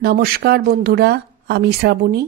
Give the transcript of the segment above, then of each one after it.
नमस्कार बंधुरा, आमी श्रावणी।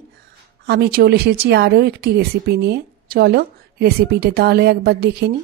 आमी चले एसेছি आरो एकटी रेसिपि निये। चलो रेसिपिटा ताहले एकबार देखे नि।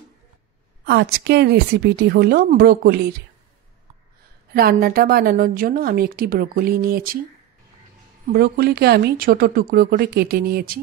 आजकेर रेसिपिटी हलो ब्रोकलिर। रान्नाटा बानानोर जोन्नो आमी एकटी ब्रोकली निয়েছি। ब्रोकलिके आमी छोटो टुकरो करे केटे निয়েছি।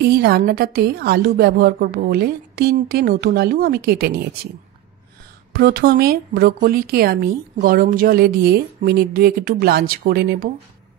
এই রান্নাটাতে আলু ব্যবহার করব বলে 3টে নতুন আলু আমি কেটে নিয়েছি। প্রথমে ব্রোকলিকে আমি গরম জলে দিয়ে মিনিট দুয়েক একটু ব্লাঞ্চ করে নেব।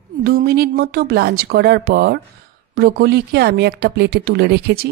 2 মিনিট মতো ব্লাঞ্চ করার পর ব্রোকলিকে আমি একটা প্লেটে তুলে রেখেছি।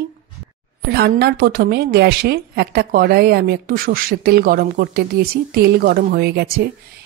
রান্নার প্রথমে গ্যাসে একটা কড়াইয়ে আমি একটু সরষের তেল গরম করতে দিয়েছি। তেল গরম হয়ে গেছে,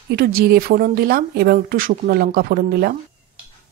একটু জিরে ফোড়ন দিলাম এবং একটু শুকনো লঙ্কা ফোড়ন দিলাম।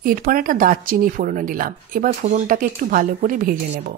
এরপর একটা দারচিনি ফোড়নে দিলাম। এবার ফোড়নটাকে একটু ভালো করে ভেজে নেব।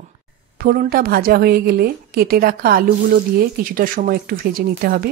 ফোড়নটা ভাজা হয়ে গেলে কেটে রাখা আলুগুলো দিয়ে কিছুটা সময় একটু ভেজে নিতে হবে।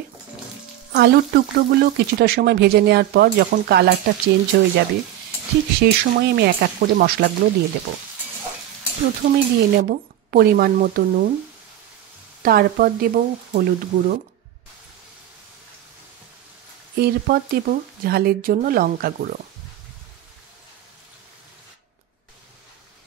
আলুর টুকরোগুলো কিছুটা সময় ভেজে নেওয়ার পর যখন কালারটা চেঞ্জ হয়ে যাবে ঠিক সেই সময় আমি এক এক করে মশলাগুলো দিয়ে দেব। প্রথমে দিয়ে নেব পরিমাণ মতো নুন, তারপর দেব হলুদ গুঁড়ো, এরপর দেব ঝালের জন্য লঙ্কা গুঁড়ো,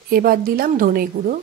এবার দিলাম ধনে গুঁড়ো,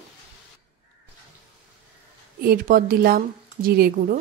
এরপর দিলাম জিরে গুঁড়ো,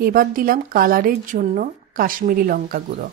এবার দিলাম কালারের জন্য কাশ্মীরি লঙ্কা গুঁড়ো।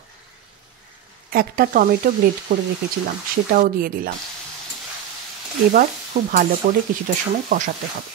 একটা টমেটো গ্রেট করে রেখেছিলাম সেটাও দিয়ে দিলাম। এবার খুব ভালো করে কিছুটা সময় কষাতে হবে।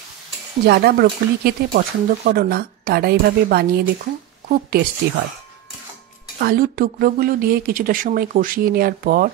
যারা ব্রোকলি খেতে পছন্দ করো না তারা এইভাবে বানিয়ে দেখো, খুব টেস্টি হয়। আলুর টুকরোগুলো দিয়ে কিছুটা সময় কষিয়ে নেওয়ার পর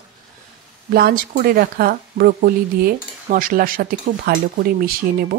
ব্লাঞ্চ করে রাখা ব্রোকলি দিয়ে মশলার সাথে খুব ভালো করে মিশিয়ে নেব।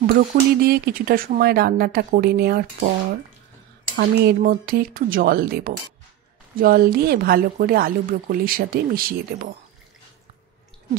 ব্রোকলি দিয়ে কিছুটা সময় রান্নাটা করে নেওয়ার পর আমি এর মধ্যে একটু জল দেব। জল দিয়ে ভালো করে আলু ব্রোকলির সাথে মিশিয়ে দেব।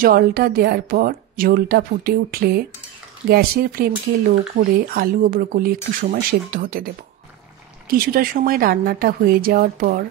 জলটা দেওয়ার পর ঝোলটা ফুটে উঠলে গ্যাসের ফ্লেমকে লো করে আলু ও ব্রোকলি একটু সময় সেদ্ধ হতে দেব। কিছুটা সময় রান্নাটা হয়ে যাওয়ার পর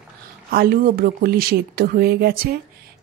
আলু ও ব্রোকলি সেদ্ধ হয়ে গেছে।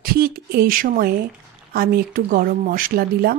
ঠিক এই সময়ে আমি একটু গরম মশলা দিলাম,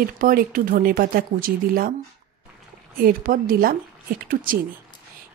এরপর একটু ধনেপাতা কুচি দিলাম, এরপর দিলাম একটু চিনি।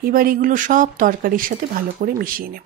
এবার এগুলো সব তরকারির সাথে ভালো করে মিশিয়ে নেব।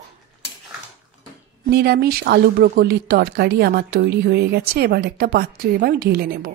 নিরামিষ আলু ব্রোকলির তরকারি আমার তৈরি হয়ে গেছে। এবার একটা পাত্রে আমি ঢেলে নেব।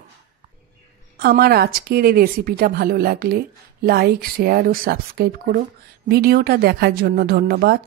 আমার আজকের এই রেসিপিটা ভালো লাগলে লাইক, শেয়ার ও সাবস্ক্রাইব করো। ভিডিওটা দেখার জন্য ধন্যবাদ।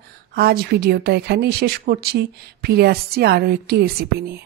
আজ ভিডিওটা এখানেই শেষ করছি। ফিরে আসছি আরও একটি রেসিপি নিয়ে।